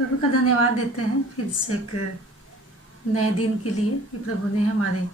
प्रभु का धन्यवाद देते हैं फिर से एक नए दिन के लिए कि प्रभु ने हमारे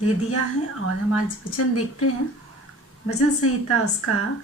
दे दिया है। और हम आज वचन देखते हैं, वचन संहिता उसका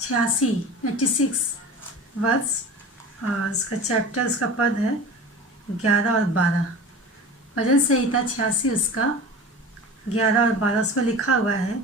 86 वर्ष और उसका चैप्टर, उसका पद है 11 और 12। वचन संहिता 86 उसका 11 और 12, उसमें लिखा हुआ है,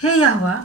हे यहोवा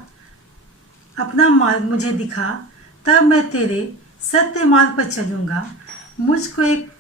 अपना मार्ग मुझे दिखा, तब मैं तेरे सत्य मार्ग पर चलूँगा। मुझको एक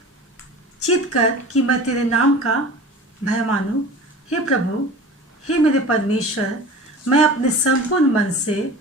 चित कर कि मैं तेरे नाम का भय मानूं। हे प्रभु, हे मेरे परमेश्वर, मैं अपने संपूर्ण मन से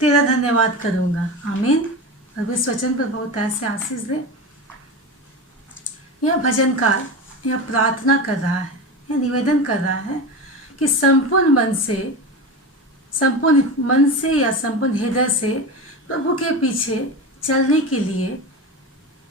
तेरा धन्यवाद करूँगा। आमीन। प्रभु इस वचन पर बहुत ऐसे आशीष दे। यह भजनकार यह प्रार्थना कर रहा है, यह निवेदन कर रहा है कि संपूर्ण मन से या संपूर्ण हृदय से प्रभु के पीछे चलने के लिए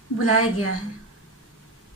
बुलाया गया है।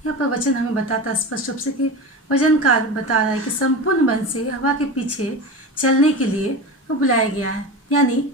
यहाँ पर वचन हमें बताता स्पष्ट रूप से कि वचनकार बता रहा है कि संपूर्ण मन से हवा के पीछे चलने के लिए वो बुलाया गया है। यानी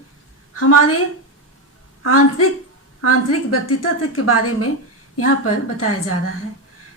हमारे आंतरिक व्यक्तित्व के बारे में यहाँ पर बताया जा रहा है।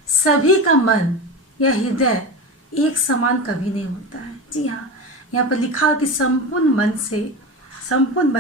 सभी का मन या हृदय एक समान कभी नहीं होता है। जी हाँ, यहाँ पर लिखा कि संपूर्ण मन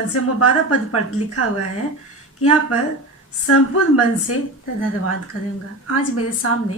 से मुबारक पद पर लिखा हुआ है कि यहाँ पर संपूर्ण मन से धन्यवाद करूँगा। आज मेरे सामने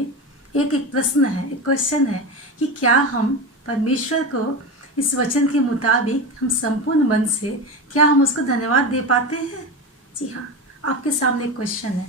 एक प्रश्न है, एक क्वेश्चन है कि क्या हम परमेश्वर को इस वचन के मुताबिक हम संपूर्ण मन से क्या हम उसको धन्यवाद दे पाते हैं? जी हाँ, आपके सामने एक क्वेश्चन है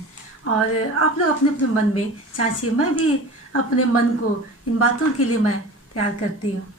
और आप लोग अपने अपने मन में चाचिए, मैं भी अपने मन को इन बातों के लिए मैं तैयार करती हूँ।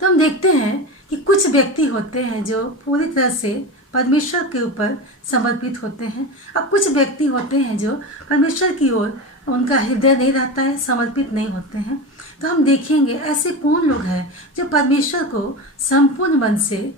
तो हम देखते हैं कि कुछ व्यक्ति होते हैं जो पूरी तरह से परमेश्वर के ऊपर समर्पित होते हैं, और कुछ व्यक्ति होते हैं जो परमेश्वर की ओर उनका हृदय नहीं रहता है, समर्पित नहीं होते हैं। तो हम देखेंगे ऐसे कौन लोग हैं जो परमेश्वर को संपूर्ण मन से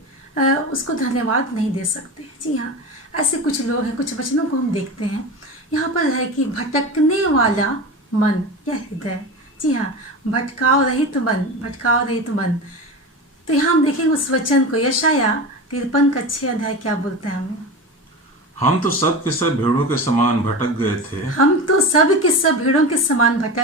उसको धन्यवाद नहीं दे सकते। जी हाँ, ऐसे कुछ लोग हैं। कुछ वचनों को हम देखते हैं। यहाँ पर है कि भटकने वाला मन या हृदय। जी हाँ, भटकाव रहित मन। तो यहाँ हम देखेंगे उस वचन को, यशाया 53 का 6 अध्याय क्या बोलते हैं हमें। हम तो सब के सब भेड़ों के समान भटक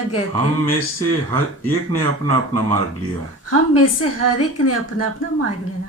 गए थे। हम में से हर एक ने अपना अपना मार्ग लिया।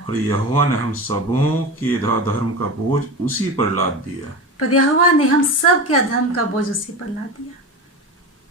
और यहोवा ने हम सबों के अधर्म का बोझ उसी पर लाद दिया।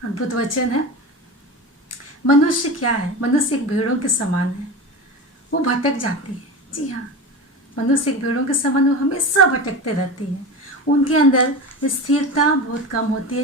अद्भुत वचन है। मनुष्य क्या है? मनुष्य एक भेड़ों के समान है, वो भटक जाती है। जी हाँ, मनुष्य एक भेड़ों के समान वो हमेशा भटकते रहती है। उनके अंदर स्थिरता बहुत कम होती है।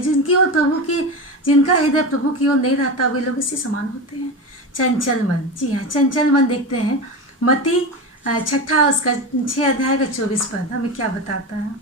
जिनका हृदय प्रभु की ओर नहीं रहता, वे लोग इसी समान होते हैं। चंचल मन। जी हाँ, चंचल मन देखते हैं। मत्ती 6 अध्याय का 24 पद हमें क्या बताता है।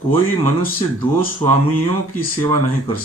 कोई मनुष्य दो स्वामियों की सेवा नहीं कर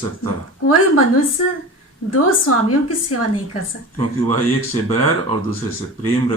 सकता। क्योंकि वह एक से बैर और दूसरे से प्रेम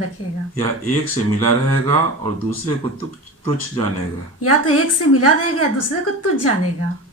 रखेगा। या एक से मिला रहेगा और दूसरे को तुच्छ जानेगा।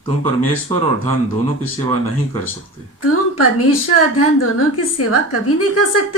तुम परमेश्वर और धन दोनों की सेवा नहीं कर सकते।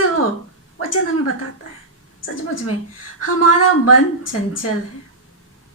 हो। वचन हमें बताता है सचमुच में हमारा मन चंचल है,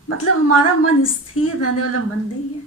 मतलब हमारा मन स्थिर रहने वाला मन नहीं है।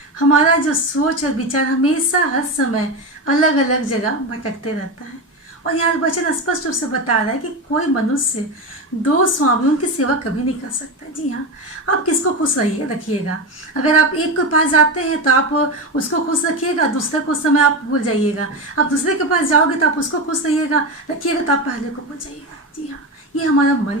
हमारा जो सोच और विचार हमेशा हर समय अलग अलग जगह भटकते रहता है। और यहाँ वचन स्पष्ट रूप से बता रहा है कि कोई मनुष्य दो स्वामियों की सेवा कभी नहीं कर सकता। जी हाँ, आप किसको खुश रखिएगा। अगर आप एक के पास जाते हैं तो आप उसको खुश रखिएगा, दूसरे को उस समय आप भूल जाइएगा। आप दूसरे के पास जाओगे तो आप उसको खुश रखिएगा तो आप पहले को भूल जाइएगा। जी हाँ, ये हमारा मन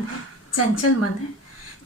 है, चंचल मन है,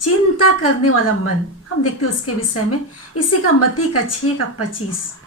चिंता करने वाला मन। हम देखते हैं उसके विषय में, इसी का मत्ती का 6 का 25।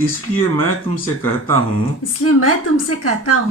इसलिए मैं तुमसे कहता हूँ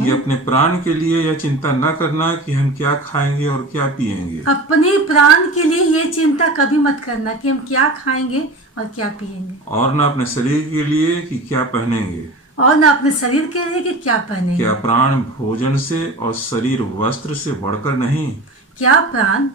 कि अपने प्राण के लिए यह चिंता न करना कि हम क्या खाएंगे और क्या पिएंगे। अपने प्राण के लिए ये चिंता कभी मत करना कि हम क्या खाएंगे और क्या पिएंगे। और न अपने शरीर के लिए कि क्या पहनेंगे। क्या प्राण भोजन से और शरीर वस्त्र से बढ़कर नहीं। क्या प्राण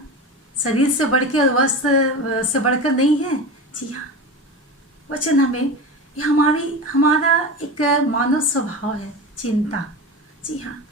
शरीर से बढ़कर और वस्त्र से बढ़कर नहीं है। जी हाँ, वचन हमें हमारा एक मानव स्वभाव है चिंता। जी हाँ,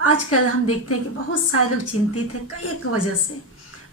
आजकल हम देखते हैं कि बहुत सारे लोग चिंतित हैं कई एक वजह से।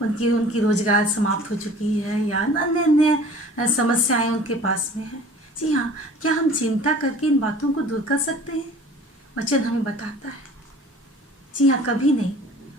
उनकी रोजगार समाप्त हो चुकी है या अन्य अन्य समस्याएं उनके पास में है। जी हाँ, क्या हम चिंता करके इन बातों को दूर कर सकते हैं? वचन हमें बताता है जी हाँ, कभी नहीं।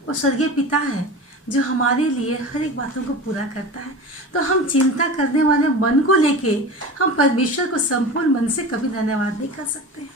वो स्वर्गीय पिता है जो हमारे लिए हर एक बातों को पूरा करता है। तो हम चिंता करने वाले मन को लेके हम परमेश्वर को संपूर्ण मन से कभी धन्यवाद नहीं कर सकते हैं।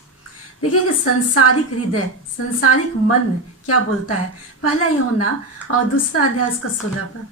देखिए संसारिक हृदय, संसारिक मन क्या बोलता है, पहला यूहन्ना और दूसरा अध्याय उसका 16 पर।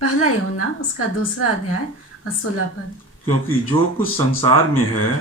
पहला यूहन्ना उसका दूसरा अध्याय और 16 पर। क्योंकि जो कुछ संसार में है,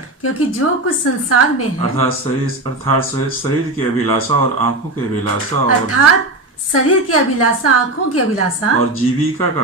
अर्थात शरीर की अभिलाषा और आंखों की अभिलाषा, अर्थात शरीर की अभिलाषा, आंखों की अभिलाषा और जीविका का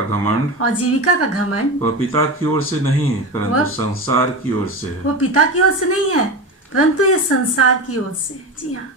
घमंड, वह पिता की ओर से नहीं परंतु संसार की ओर से है। वो पिता की ओर से नहीं है परंतु ये संसार की ओर से है। जी हाँ,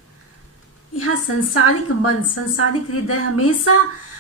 यहाँ संसारिक मन, संसारिक हृदय हमेशा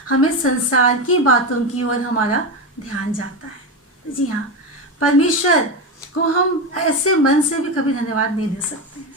हमें संसार की बातों की ओर हमारा ध्यान जाता है। जी हाँ, परमेश्वर को हम ऐसे मन से भी कभी धन्यवाद नहीं दे सकते हैं,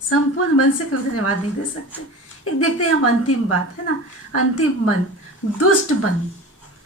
संपूर्ण मन से कभी धन्यवाद नहीं दे सकते। एक देखते हैं हम अंतिम बात है ना, अंतिम मन, दुष्ट मन।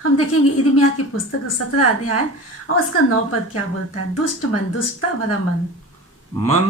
हम देखेंगे यिर्मयाह की पुस्तक 17 अध्याय और उसका 9 पद क्या बोलता है। दुष्ट मन, दुष्टता भरा मन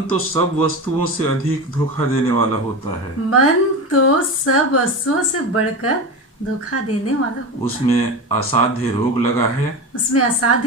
तो सब वस्तुओं से अधिक धोखा देने वाला होता है। मन तो सब वस्तुओं से बढ़कर धोखा देने वाला होता है। उसमें असाध्य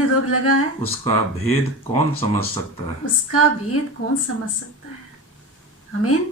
रोग लगा है, उसका भेद कौन समझ सकता है। आमीन।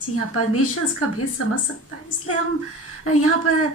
जी हाँ, परमेश्वर उसका भेद समझ सकता है। इसलिए हम यहाँ पर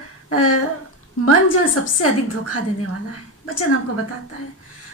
मन जो सबसे अधिक धोखा देने वाला है। वचन हमको बताता है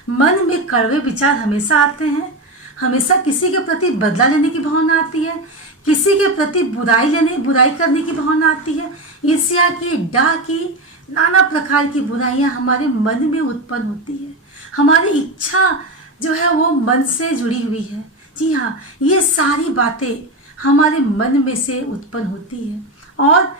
मन में कड़वे विचार हमेशा आते हैं, हमेशा किसी के प्रति बदला लेने की भावना आती है, किसी के प्रति बुराई करने की भावना आती है। ईर्ष्या की, डाह की, नाना प्रकार की बुराइयां हमारे मन में उत्पन्न होती है। हमारी इच्छा जो है वो मन से जुड़ी हुई है। जी हाँ, ये सारी बातें हमारे मन में से उत्पन्न होती है। और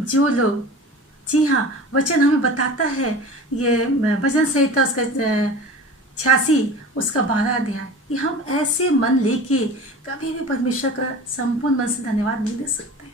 जो लोग, जी हाँ, वचन हमें बताता है, ये भजन संहिता उसका 86 उसका 12 अध्याय, कि हम ऐसे मन लेके कभी भी परमेश्वर का संपूर्ण मन से धन्यवाद नहीं दे सकते।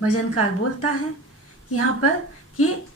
भजनकार बोलता है कि यहाँ पर कि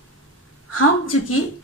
हम चूंकि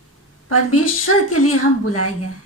परमेश्वर के लिए हम बुलाए गए हैं,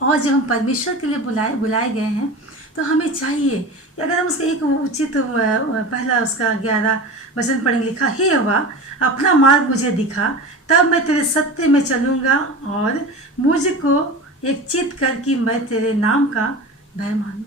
और जब हम परमेश्वर के लिए बुलाए गए हैं तो हमें चाहिए कि अगर हम उसका एक उचित पहला उसका 11 वचन पढ़ेंगे, लिखा, हे यहोवा अपना मार्ग मुझे दिखा, तब मैं तेरे सत्य में चलूँगा, और मुझको एक चित कर कि मैं तेरे नाम का भय मानूं।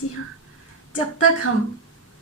जी हाँ, जब तक हम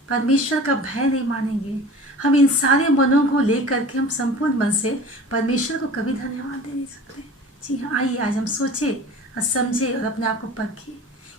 परमेश्वर का भय नहीं मानेंगे, हम इन सारे मनों को लेकर के हम संपूर्ण मन से परमेश्वर को कभी धन्यवाद दे नहीं सकते। जी हाँ, आइए आज हम सोचे और समझे और अपने आप को परखें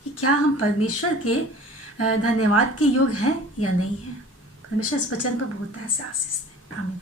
कि क्या हम परमेश्वर के धन्यवाद के योग हैं या नहीं हैं। परमेश्वर इस वचन पर बहुत ऐसे आशीष दें। आमीन।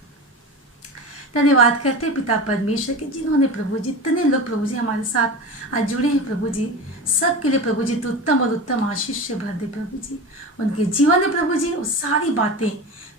धन्यवाद करते पिता परमेश्वर के, जिन्होंने प्रभु जी, जितने लोग प्रभु जी हमारे साथ आज जुड़े हैं प्रभु जी, सबके लिए प्रभु जी तो उत्तम और उत्तम आशीष से भर दे प्रभु जी। उनके जीवन में प्रभु जी वो सारी बातें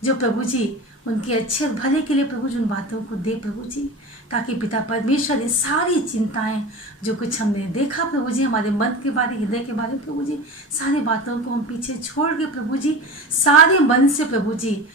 जो प्रभु जी उनके अच्छे भले के लिए प्रभु जी उन बातों को दे प्रभु जी, ताकि पिता परमेश्वर ये सारी चिंताएं जो कुछ हमने देखा प्रभु जी हमारे मन के बारे, हृदय के बारे प्रभु जी, सारी बातों को हम पीछे छोड़ के प्रभु जी सारे मन से प्रभु जी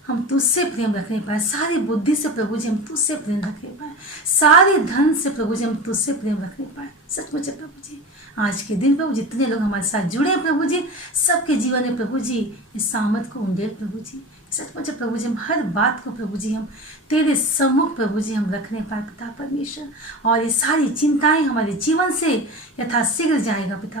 हम तुझसे प्रेम रखने पाए, सारी बुद्धि से प्रभु जी हम तुझसे प्रेम रखने पाए, सारे धन से प्रभु जी हम तुझसे प्रेम रखने पाए। सचमुच है प्रभु जी, आज के दिन प्रभु जितने लोग हमारे साथ जुड़े हैं प्रभु जी, सबके जीवन में प्रभु जी इस सामत को उंडेल प्रभु जी। सचमुच है प्रभु जी, हम हर बात को प्रभु जी हम तेरे सम्मुख प्रभु जी हम रखने पाए पिता परमेश्वर, और ये सारी चिंताएं हमारे जीवन से यथाशीघ्र जाएगा पिता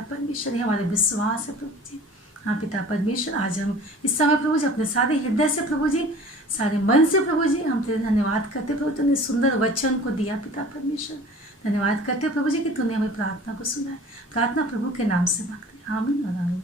परमेश्वर, ये हमारा विश्वास है प्रभु जी। हाँ पिता परमेश्वर, आज हम इस समय प्रभु जी अपने सारे हृदय से प्रभु जी, सारे मन से प्रभु जी हम तेरे धन्यवाद करते प्रभु, तूने सुंदर वचन को दिया पिता परमेश्वर। धन्यवाद करते प्रभु जी कि तूने हमें प्रार्थना को सुना है। प्रार्थना प्रभु के नाम से मांगते हैं, आमीन और आमीन।